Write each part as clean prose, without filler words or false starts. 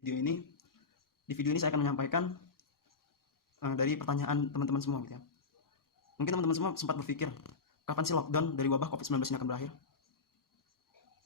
video ini di video ini saya akan menyampaikan dari pertanyaan teman-teman semua gitu ya. Mungkin teman-teman semua sempat berpikir kapan sih lockdown dari wabah COVID-19 ini akan berakhir.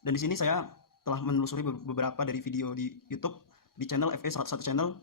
Dan di sini saya telah menelusuri beberapa dari video di YouTube di channel FE101 channel.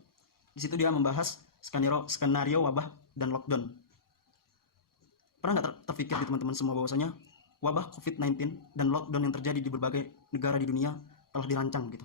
Di situ dia membahas skenario wabah dan lockdown. Pernah nggak terpikir di teman-teman semua bahwasanya wabah COVID-19 dan lockdown yang terjadi di berbagai negara di dunia telah dirancang gitu?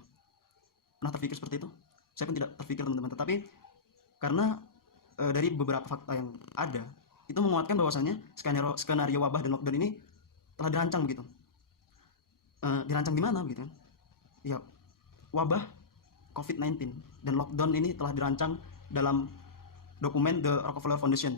Pernah terpikir seperti itu? Saya pun tidak terpikir teman-teman, tetapi karena dari beberapa fakta yang ada itu menguatkan bahwasanya skenario wabah dan lockdown ini telah dirancang begitu. Dirancang di mana gitu? Ya, wabah COVID-19 dan lockdown ini telah dirancang dalam dokumen The Rockefeller Foundation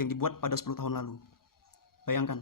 yang dibuat pada 10 tahun lalu. Bayangkan,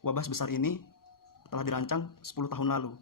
wabah sebesar ini telah dirancang 10 tahun lalu.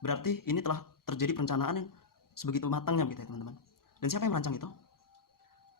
Berarti ini telah terjadi perencanaan yang sebegitu matangnya gitu ya teman-teman. Dan siapa yang merancang itu?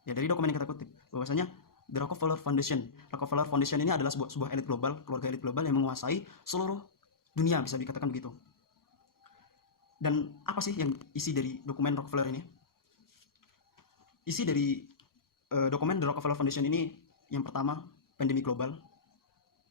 Ya dari dokumen yang kita kutip, bahwasanya The Rockefeller Foundation. Rockefeller Foundation ini adalah sebuah elit global, keluarga elit global yang menguasai seluruh dunia, bisa dikatakan begitu. Dan apa sih yang isi dari dokumen Rockefeller ini? Isi dari dokumen The Rockefeller Foundation ini, yang pertama, pandemi global,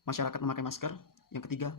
masyarakat memakai masker. Yang ketiga,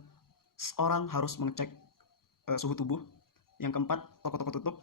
orang harus mengecek suhu tubuh. Yang keempat, toko-toko tutup.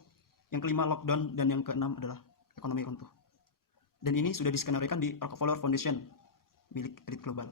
Yang kelima, lockdown. Dan yang keenam adalah ekonomi runtuh. Dan ini sudah diskenarikan di Rockefeller Foundation milik elit global.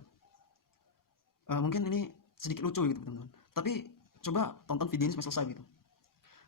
Mungkin ini sedikit lucu gitu teman-teman, tapi coba tonton video ini sampai selesai gitu.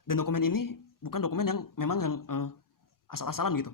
Dan dokumen ini bukan dokumen yang memang yang asal-asalan gitu.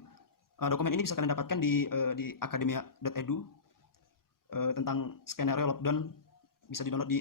Dokumen ini bisa kalian dapatkan di academia.edu. Tentang skenario lockdown bisa di-download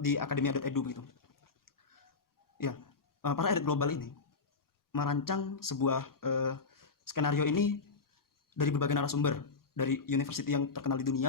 di academia.edu gitu. Ya, para elit global ini merancang sebuah skenario ini dari berbagai narasumber, dari university yang terkenal di dunia,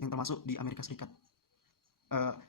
yang termasuk di Amerika Serikat.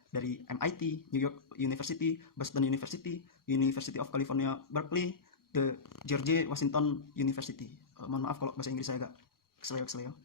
Dari MIT, New York University, Boston University, University of California, Berkeley, the George Washington University. Mohon maaf kalau bahasa Inggris saya agak keseleo.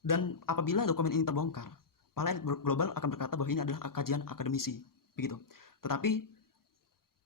Dan apabila dokumen ini terbongkar, para elit global akan berkata bahwa ini adalah kajian akademisi, begitu. Tetapi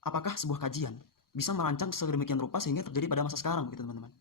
apakah sebuah kajian bisa merancang sedemikian rupa sehingga terjadi pada masa sekarang, gitu teman-teman?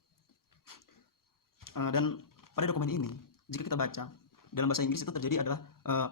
Dan pada dokumen ini, jika kita baca dalam bahasa Inggris, itu terjadi adalah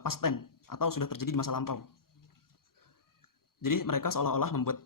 past tense atau sudah terjadi di masa lampau. Jadi mereka seolah-olah membuat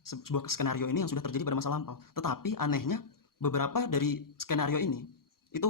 sebuah skenario ini yang sudah terjadi pada masa lampau. Tetapi anehnya beberapa dari skenario ini itu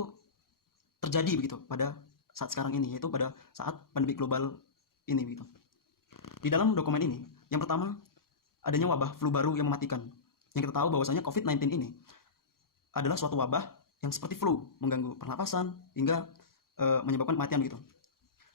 terjadi begitu pada saat sekarang ini, yaitu pada saat pandemi global ini begitu. Di dalam dokumen ini, yang pertama adanya wabah flu baru yang mematikan. Yang kita tahu bahwasanya COVID-19 ini adalah suatu wabah yang seperti flu, mengganggu pernapasan hingga menyebabkan kematian gitu.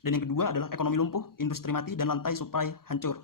Dan yang kedua adalah ekonomi lumpuh, industri mati, dan lantai supply hancur.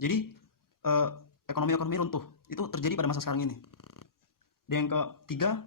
Jadi ekonomi runtuh itu terjadi pada masa sekarang ini. Dan yang ketiga,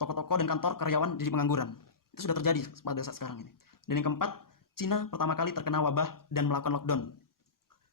toko-toko dan kantor karyawan jadi pengangguran. Itu sudah terjadi pada saat sekarang ini. Dan yang keempat, Cina pertama kali terkena wabah dan melakukan lockdown.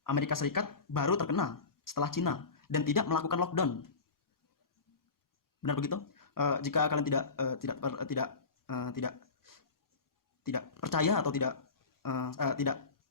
Amerika Serikat baru terkena setelah Cina dan tidak melakukan lockdown. Benar begitu? Jika kalian tidak percaya atau tidak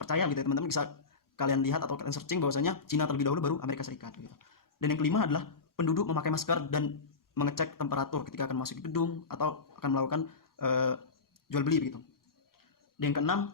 percaya gitu ya teman-teman, bisa kalian lihat atau kalian searching bahwasanya Cina terlebih dahulu baru Amerika Serikat gitu. Dan yang kelima adalah penduduk memakai masker dan mengecek temperatur ketika akan masuk ke gedung atau akan melakukan jual beli begitu. Dan yang keenam,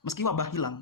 meski wabah hilang,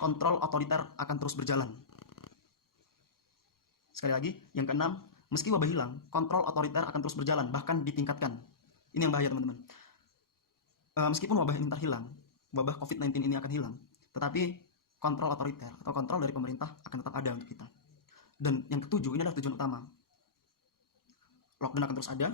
kontrol otoriter akan terus berjalan. Sekali lagi, yang keenam, meski wabah hilang, kontrol otoriter akan terus berjalan, bahkan ditingkatkan. Ini yang bahaya teman-teman. Meskipun wabah ini hilang, wabah COVID-19 ini akan hilang, tetapi kontrol otoriter atau kontrol dari pemerintah akan tetap ada untuk kita. Dan yang ketujuh, ini adalah tujuan utama. Lockdown akan terus ada,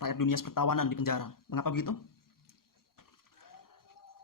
rakyat dunia seperti tawanan di penjara. Mengapa begitu?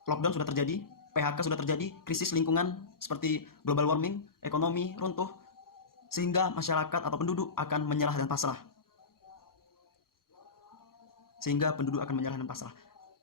Lockdown sudah terjadi, PHK sudah terjadi, krisis lingkungan seperti global warming, ekonomi runtuh, sehingga masyarakat atau penduduk akan menyerah dan pasrah.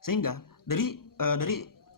Sehingga dari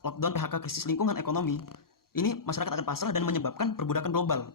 lockdown, PHK, krisis lingkungan, ekonomi, ini masyarakat akan pasrah dan menyebabkan perbudakan global,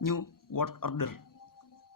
New World Order.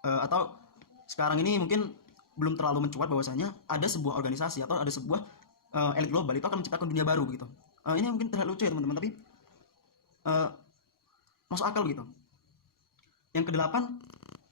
Atau sekarang ini mungkin belum terlalu mencuat bahwasanya ada sebuah organisasi atau ada sebuah elit global itu akan menciptakan dunia baru begitu. Ini mungkin terlihat lucu ya teman-teman, tapi masuk akal begitu. Yang kedelapan,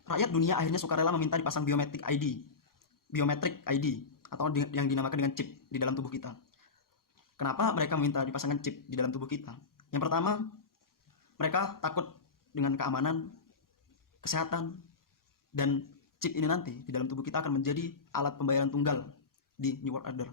rakyat dunia akhirnya sukarela meminta dipasang biometric ID atau yang dinamakan dengan chip di dalam tubuh kita. Kenapa mereka meminta dipasangkan chip di dalam tubuh kita? Yang pertama, mereka takut dengan keamanan, kesehatan, dan chip ini nanti di dalam tubuh kita akan menjadi alat pembayaran tunggal di New World Order.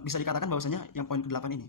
Bisa dikatakan bahwasanya yang poin ke-8 ini,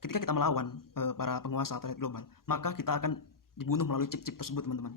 ketika kita melawan para penguasa atau elit global, maka kita akan dibunuh melalui chip-chip tersebut, teman-teman.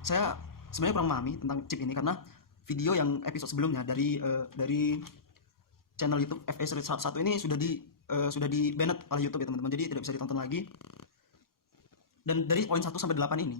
Saya sebenarnya kurang memahami tentang chip ini karena video yang episode sebelumnya dari channel YouTube FS Read 101 ini sudah di banned oleh YouTube ya teman-teman, jadi tidak bisa ditonton lagi. Dan dari poin 1 sampai 8 ini,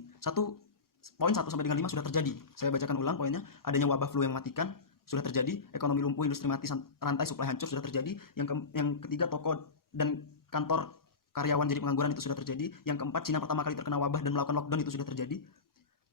poin 1 sampai dengan 5 sudah terjadi. Saya bacakan ulang poinnya. Adanya wabah flu yang mematikan sudah terjadi, ekonomi lumpuh, industri mati, rantai suplai hancur sudah terjadi. Yang ketiga, toko dan kantor karyawan jadi pengangguran itu sudah terjadi. Yang keempat, Cina pertama kali terkena wabah dan melakukan lockdown itu sudah terjadi.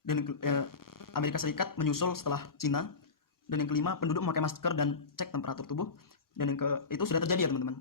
Dan Amerika Serikat menyusul setelah Cina. Dan yang kelima, penduduk memakai masker dan cek temperatur tubuh. Dan itu sudah terjadi ya teman-teman.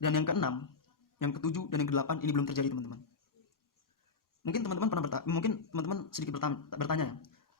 Dan yang keenam, yang ketujuh, dan yang kedelapan ini belum terjadi teman-teman. Mungkin teman-teman sedikit bertanya,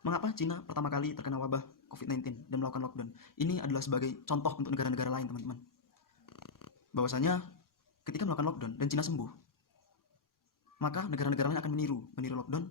mengapa Cina pertama kali terkena wabah COVID-19 dan melakukan lockdown? Ini adalah sebagai contoh untuk negara-negara lain, teman-teman. Bahwasanya ketika melakukan lockdown dan Cina sembuh, maka negara-negara lain akan meniru lockdown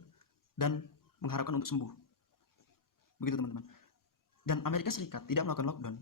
dan mengharapkan untuk sembuh. Begitu, teman-teman. Dan Amerika Serikat tidak melakukan lockdown.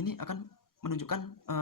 Ini akan menunjukkan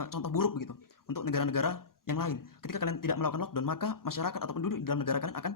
contoh buruk begitu untuk negara-negara yang lain. Ketika kalian tidak melakukan lockdown, maka masyarakat atau penduduk di dalam negara kalian akan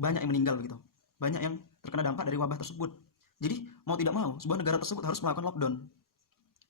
banyak yang meninggal begitu. Banyak yang terkena dampak dari wabah tersebut. Jadi mau tidak mau, sebuah negara tersebut harus melakukan lockdown.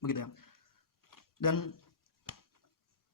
Begitu ya. Dan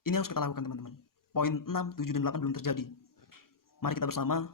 ini harus kita lakukan, teman-teman. Poin 6, 7, dan 8 belum terjadi. Mari kita bersama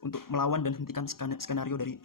untuk melawan dan hentikan skenario dari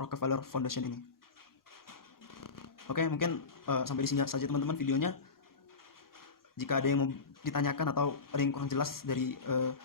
Rockefeller Foundation ini. Oke, mungkin sampai di sini saja teman-teman videonya. Jika ada yang mau ditanyakan atau ada yang kurang jelas dari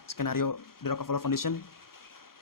skenario The Rockefeller Foundation,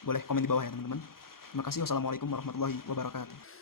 boleh komen di bawah ya teman-teman. Terima kasih. Wassalamualaikum warahmatullahi wabarakatuh.